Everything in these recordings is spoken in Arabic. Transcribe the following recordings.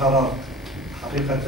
قرار حقيقة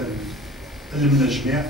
ألمنا الجميع،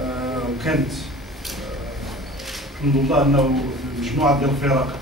وكانت الحمد لله أنه مجموعة ديال الفرق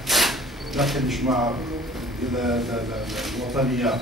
داخل المجموعة ديال الوطنية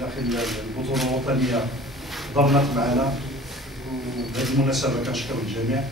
داخل البطولة الوطنية ضمنت معنا، وبهذه المناسبة كنشكر الجميع.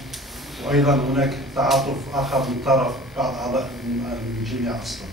وأيضا هناك تعاطف آخر من طرف بعض أعضاء من الجميع أصلا.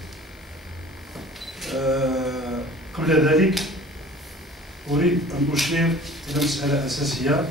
قبل ذلك أريد أن أشير إلى مسألة أساسية،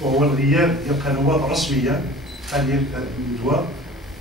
وهو الغياب ديال قنوات رسمية حاليا في هذه الندوة،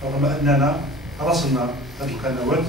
رغم أننا راسلنا هذه القنوات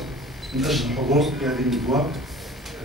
من أجل الحضور في هذه الندوة.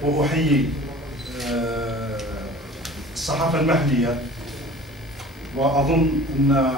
وأحيي الصحافة المحلية، وأظن أن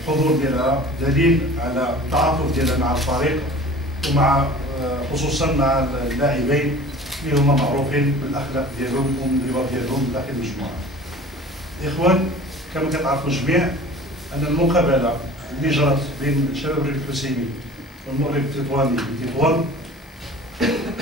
الحضور ديالها دليل على التعاطف ديالها مع الفريق، ومع خصوصا مع اللاعبين اللي هما معروفين بالاخلاق ديالهم والانضباط ديالهم داخل المجموعه. اخوان، كما كتعرفوا الجميع ان المقابله اللي جرت بين شباب الريف الحسيمي والمغرب التطواني بتطوان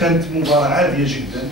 كانت مباراه عاديه جدا،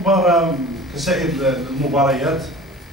مباراه كسائر المباريات.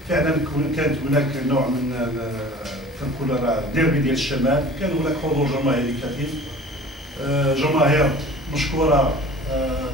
فعلا كانت هناك نوع من كنقول راه ديربي ديال الشمال، كان هناك حضور جماهيري كثيف، جماهير مشكوره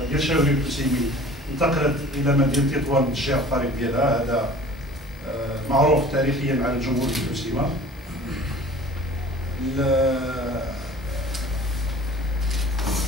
ديال شباب الريف الحسيمي انتقلت الى مدينه تطوان تشجيع الفريق ديالها. هذا معروف تاريخيا على الجمهور ديال الحسيمه.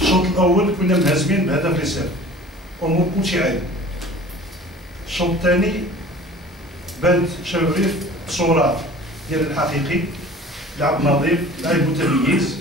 الشوط الاول كنا منهزمين بهدف لصفر، امور كلشي عادي. الشوط الثاني بانت شباب الريف بصوره ديال الحقيقي، لعب نظيف، لعب متميز،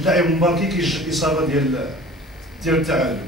اللاعب مباركي كيجي الاصابه ديال التعادل.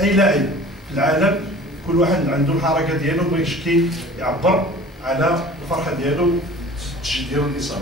اي لاعب في العالم كل واحد عنده الحركه ديالو باش يعبر على الفرحه ديالو، التشجيع ديالو الاصابه.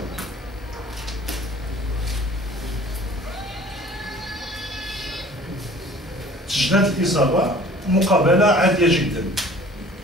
تسجلت الاصابه، مقابله عاديه جدا،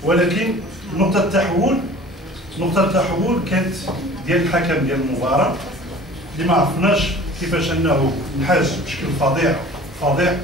ولكن نقطه التحول كانت ديال الحكم ديال المباراه، اللي ما عرفناش كيفاش انه انحاز بشكل فظيع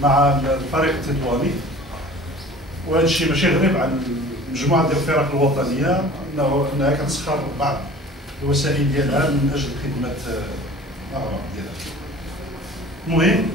مع الفريق التطواني. وهذا الشيء ماشي غريب عن مجموعه ديال الفرق الوطنيه، انها كتسخر بعض الوسائل ديالها من اجل خدمه الاغراض ديالها. المهم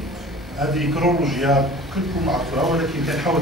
هذه كرولوجيا كلكم عرفتوها، ولكن كنحاول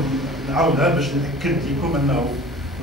نعاودها باش ناكد لكم انه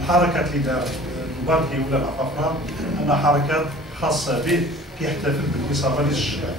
الحركات اللي دارت المباركي ولا العفافره انها حركات خاصه به، كيحتفل بالاصابه اللي سجلها.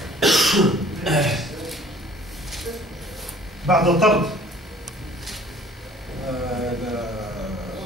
بعد طرد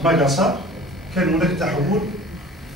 ماغاسا كان هناك تحول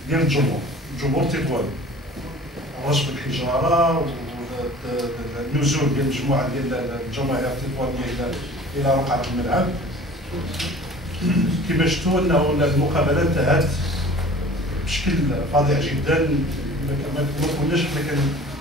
ديال الجمهور التطواني، رشب الحجاره والنزول ديال مجموعه ديال الجماهير التطوانيه الى رقعه الملعب. كما شفتوا انه المقابله انتهت بشكل فظيع جدا. ما كناش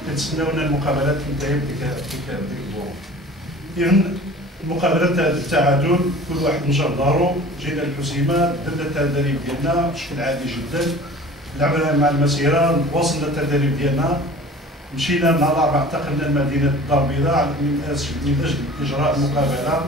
كنتسناو ان المقابلات تنتهي بديك الظروف. اذن المقابله انتهت بالتعادل، كل واحد مشى لدارو. جينا للحسيمه، بدلنا التدريب ديالنا بشكل عادي جدا، لعبنا مع المسيره، واصلنا التدريب ديالنا، مشينا نهار الاربعاء انتقلنا لمدينه الدار البيضاء من اجل اجراء المقابله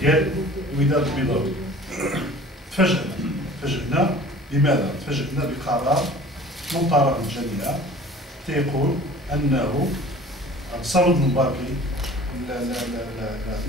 ديال الوداد البيضاوي. تفاجئنا. لماذا؟ تفاجئنا بقرار من طرف الجميع تيقول انه صمد المباركي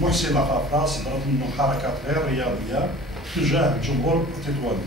محسن العفافره صدرت منه حركات غير رياضيه تجاه الجمهور التطواني.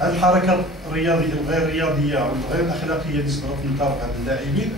هذه الحركات الرياضيه الغير رياضيه والغير الاخلاقيه اللي صدرت من طرف هذا اللاعبين،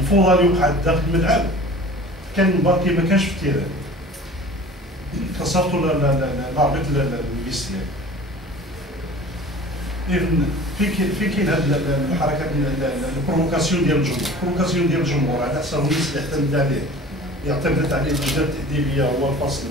الفوضى اللي وقعت داخل الملعب، كان المباركي ما كانش في التيران، كسرتوا الاربيط الفيستير. اذن في كاين هاد الحركات البروفوكاسيون ديال الجمهور، البروفوكاسيون ديال الجمهور على حسب الناس اللي اعتمدت عليه اللجنه التاديبيه هو الفصل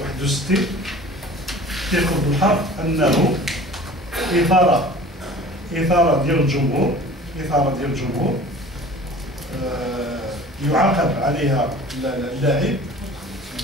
61، كيقول بالحرف انه اثاره ديال الجمهور يعاقب عليها اللاعب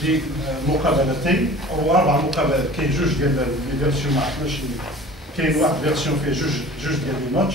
بمقابلتين او 4 مقابلات. كاين جوج ديال لي فيرسيون، ما عرفناش، كاين واحد فيرسيون فيه جوج ديال لي ماتش،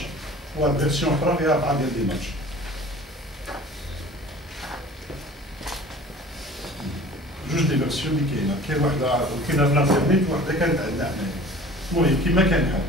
وواحد فيرسيون اخرى فيها 4 ديال لي ماتش. جوج لي فيرسيون اللي كاينه، كاين وحده كاينه في الانترنيت وحده كانت عندنا حنايا. المهم كيما كان الحال.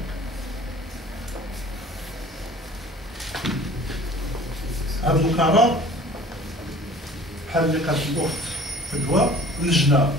هذا القرار بحال اللي قالت الاخت فدوى، اللجنه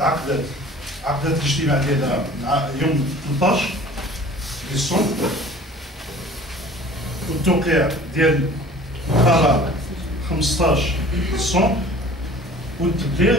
عقدت الاجتماع ديالها مع يوم 13 ديسمبر، والتوقيع ديال القرار 15 ديسمبر، والتبليغ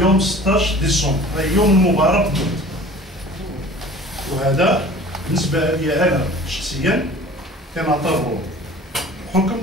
يوم 16 ديسمبر، أي يوم المباراة بالضبط. وهذا بالنسبة لي أنا شخصيا كنعتبره حكم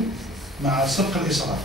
مع سبق الإصرار.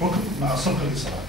حكم مع سبق الإصرار.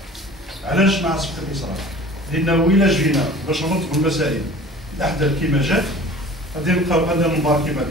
علاش مع سبق الإصرار؟ لأنه إلا جينا باش نرتبوا المسائل الأحداث كيما جات، غادي نلقاو هذا المبارك ما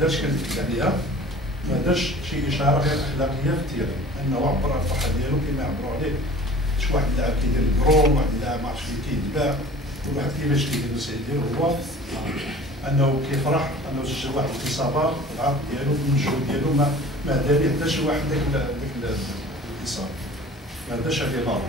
دارش كنتكد عليها، ما دارش شي اشاره غير اخلاقيه في التيران، انه عبر عن الفرحه ديالو كيما يعبروا عليه. شي واحد لاعب كيدير الكرون، واحد لاعب ما عرفتش فين كيتباع، كل واحد كيفاش كيدير المسائل ديالو، هو انه كيفرح انه سجل واحد الاصابه في العقد ديالو بالمجهود ديالو، ما دار حتى شي واحد داك الاصابه، ما دارش عليه ضرر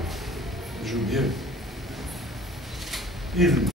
المجهود ديالو. اذن